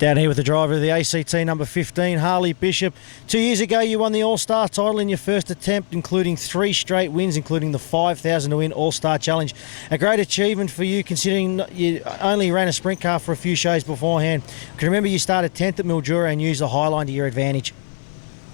Down here with the driver of the ACT number 15, Harley Bishop. 2 years ago, you won the All-Star title in your first attempt, including 3 straight wins, including the 5,000 to win All-Star Challenge. A great achievement for you, considering you only ran a sprint car for a few shows beforehand. Can you remember you started 10th at Mildura and used the Highline to your advantage?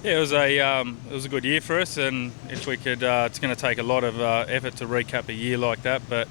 Yeah, it was a good year for us, and if we could, it's going to take a lot of effort to recap a year like that, but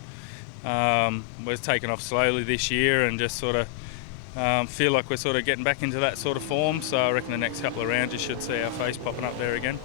we're taking off slowly this year and just sort of feel like we're sort of getting back into that sort of form, so I reckon the next couple of rounds you should see our face popping up there again.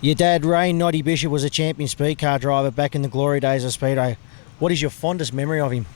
Your dad, Ray Noddy Bishop, was a champion speed car driver back in the glory days of Speedway. What is your fondest memory of him?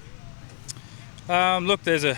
Look, there's a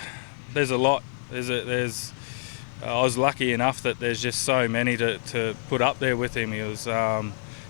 lot. I was lucky enough that there's just so many to put up there with him. He was,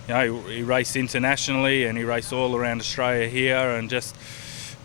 he raced internationally and he raced all around Australia here, and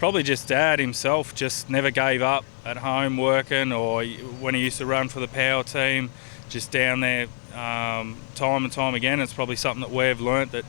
probably just dad himself, just never gave up at home working, or when he used to run for the power team, just down there time and time again. It's probably something that we've learnt, that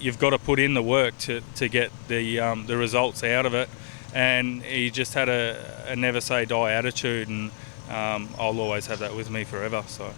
you've got to put in the work to get the results out of it, and he just had a never say die attitude, and I'll always have that with me forever. So.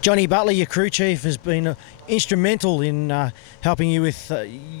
Johnny Butler, your crew chief, has been instrumental in helping you with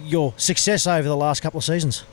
your success over the last couple of seasons.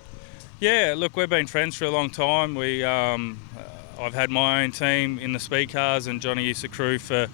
Yeah, look, we've been friends for a long time. I've had my own team in the speed cars, and Johnny used to crew for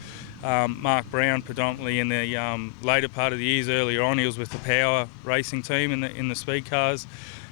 Mark Brown predominantly in the later part of the years. Earlier on, he was with the power racing team in the speed cars,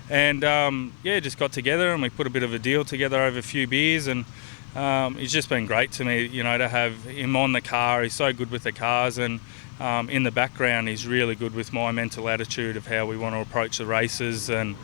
and just got together and we put a bit of a deal together over a few beers, and it's just been great to me, to have him on the car. He's so good with the cars, and in the background he's really good with my mental attitude of how we want to approach the races, and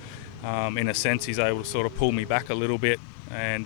in a sense he's able to sort of pull me back a little bit, and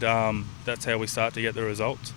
that's how we start to get the results.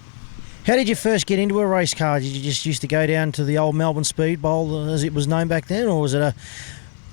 How did you first get into a race car? Did you just used to go down to the old Melbourne Speed Bowl as it was known back then, or was it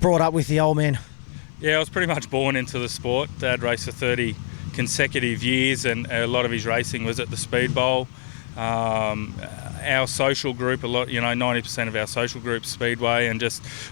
brought up with the old man? Yeah, I was pretty much born into the sport. Dad raced for 30 consecutive years, and a lot of his racing was at the Speed Bowl. Our social group, 90% of our social group's Speedway, and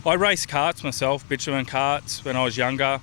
I raced karts myself, bitumen karts, when I was younger.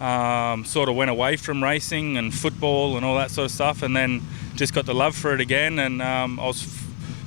Sort of went away from racing and football and all that sort of stuff, and then just got the love for it again, and I was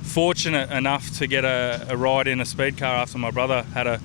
fortunate enough to get a ride in a speed car after my brother had a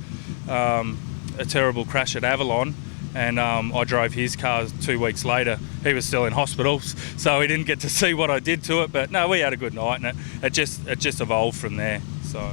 terrible crash at Avalon, and I drove his car 2 weeks later. He was still in hospital, so he didn't get to see what I did to it, but no, we had a good night, and it just evolved from there. So,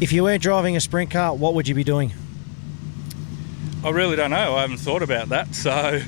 if you weren't driving a sprint car, what would you be doing? I really don't know. I haven't thought about that, so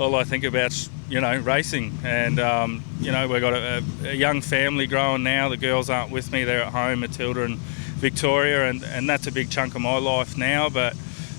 all I think about is, racing, and we've got a young family growing now. The girls aren't with me, they're at home, Matilda and Victoria, and that's a big chunk of my life now, but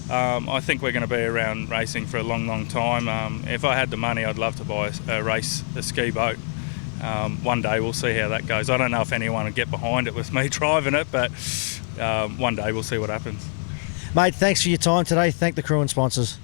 I think we're going to be around racing for a long, long time. If I had the money, I'd love to buy a ski boat. One day we'll see how that goes. I don't know if anyone would get behind it with me driving it, but one day we'll see what happens. Mate, thanks for your time today. Thank the crew and sponsors.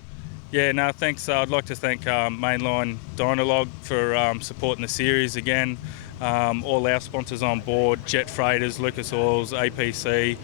Yeah, no, thanks. I'd like to thank Mainline Dynalog for supporting the series again. All our sponsors on board, Jet Freighters, Lucas Oils, APC,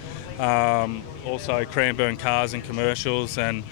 also Cranbourne Cars and Commercials, and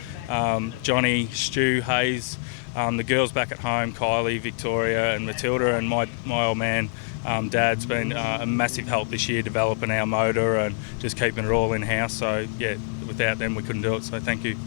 Johnny, Stu, Hayes, the girls back at home, Kylie, Victoria and Matilda, and my old man, Dad's been a massive help this year developing our motor and just keeping it all in-house. So, yeah, without them we couldn't do it, so thank you.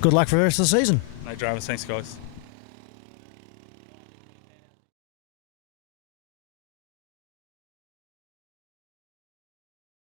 Good luck for the rest of the season. No dramas, thanks guys.